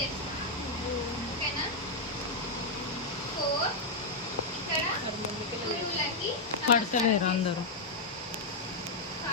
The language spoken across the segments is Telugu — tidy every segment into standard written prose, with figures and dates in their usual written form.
చేస్తాం. ఓకేనా? 4 ఇక్కడ గురువులకి పడతలేరు అందరూ.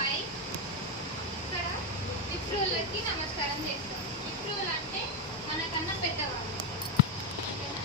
5 ఇక్కడ విప్రులకి నమస్కారం చేస్తాం. విప్రులు అంటే మనకన్నా పెద్దవాళ్ళు. ఓకేనా?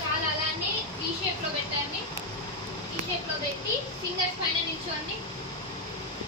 కాలు అలానే ఈ షేప్లో పెట్టండి. ఈ షేప్లో పెట్టి ఫింగర్స్ పైన నిల్చోండి.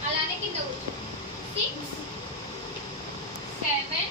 అలానే కింద కూర్చోండి. 6 7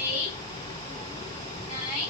8 9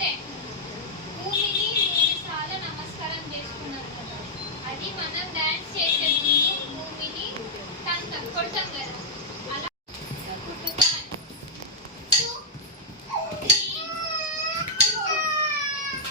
10. భూమిని 3 సార్లు నమస్కారం చేసుకున్నాం కదా, అది మనం డాన్స్ చేసే ముందు భూమిని కొడతాం కదా, అలా 1 2 3 4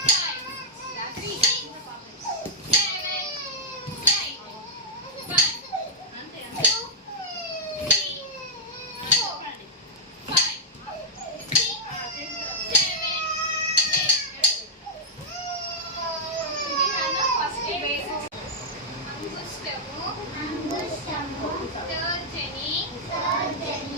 5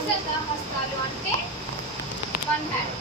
6 హస్తాలు అంటే 1 హ్యాండ్.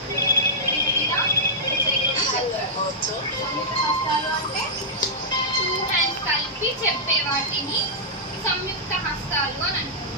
సంయుక్త హస్తాలు అంటే 2 హ్యాండ్స్ కలిపి చెప్పే వాటిని సంయుక్త హస్తాలు అని అంటారు.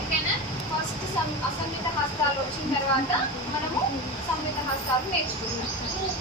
ఓకేనా? ఫస్ట్ అసంయుక్త హస్తాలు వచ్చిన తర్వాత మనము సంయుక్త హస్తాలు నేర్చుకుంటాం.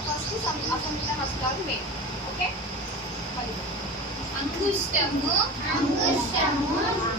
ఫస్ట్ అసంయుక్త హస్తాలు మెయిన్. ఓకే? అంగుష్టము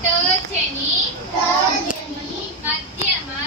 తర్జని మధ్యమ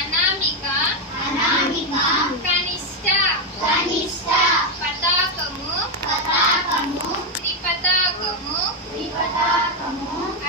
అనామిక కనిష్ట పతాకము త్రిపతాకము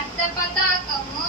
అర్ధపతాకము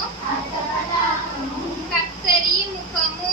కత్తరి ముఖము.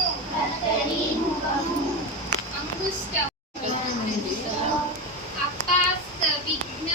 అంగుష్టం అపాస్త విఘ్న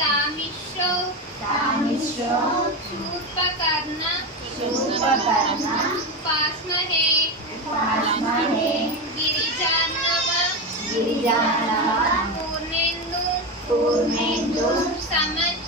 తామిశ్రౌ శూర్పకర్ణ ఉపాస్మహే గిరిజానవ పూర్ణేందు సమన్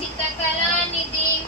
చితకళానిధిం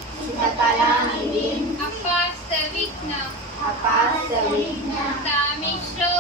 అపాస్త విఘ్న తామిశ్రౌ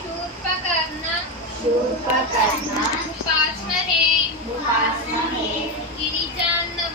శూర్పకర్ణ ఉపాస్మహే గిరిజానవ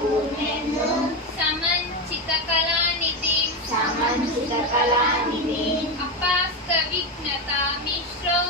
పూర్ణేందు సమన్ చితకళానిధిం అపాస్త విఘ్న తామిశ్రౌ